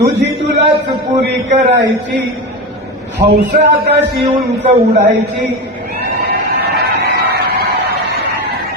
तुझी तुलाच पुरी करायची, हौस आकाशी उंच उडायची.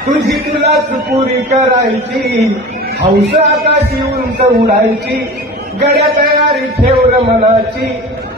तुझी तुलाच पुरी करायची, हौस आकाशी उंच उडायची. गड्या तयारी ठेवर मनाची,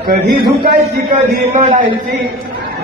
कधी झुकायची कधी नडायची.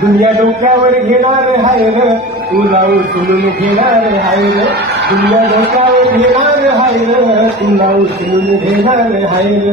दुनिया डोक्यावर घेणार हाय र, तुला उचलून घेणार हाय र. दुनिया डोक्यावर घेणार हाय र, तुला उचलून घेणार हाय र.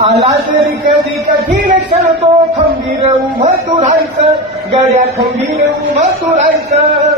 आला तरी कधी कठीण क्षण तो खंबीर उभं तू राहायचं. गड्या खंबीर उभं तू राहायचं.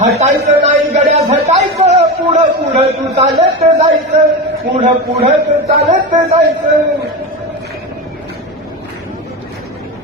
हटायचं नाही गड्या झटायचं. पुढं पुढं तू चालत जायचं. पुढं पुढं तू चालत जायचं.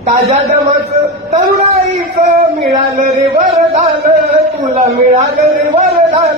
ताज्या दमाचं तरुणाईचं मिळालं रे वरदान. तुला मिळालं रे वरदान.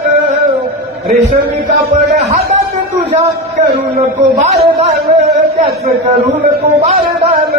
रेशमी कापड हातात तुझ्या, करू नको बारदान. त्याच करू नको बारदान.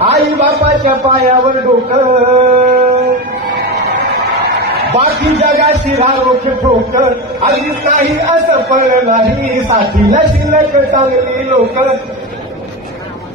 आई बापाच्या पायावर डोकं, बाकी जगाशी रारोख ठोकर. आधीच नाही असं पण नाही, साथीला शिल्लक चांगली लोक.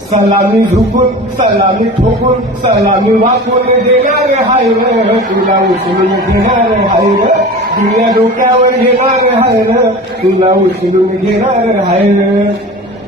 सलामी झुकून सलामी ठोकून सलामी वाकून देणार हाय र, तुला उचलून घेणार हाय र. दुनिया डोक्यावर घेणार हाय र, तुला उचलून घेणार हाय र.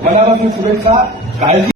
मनापासून शुभेच्छा. काळजी.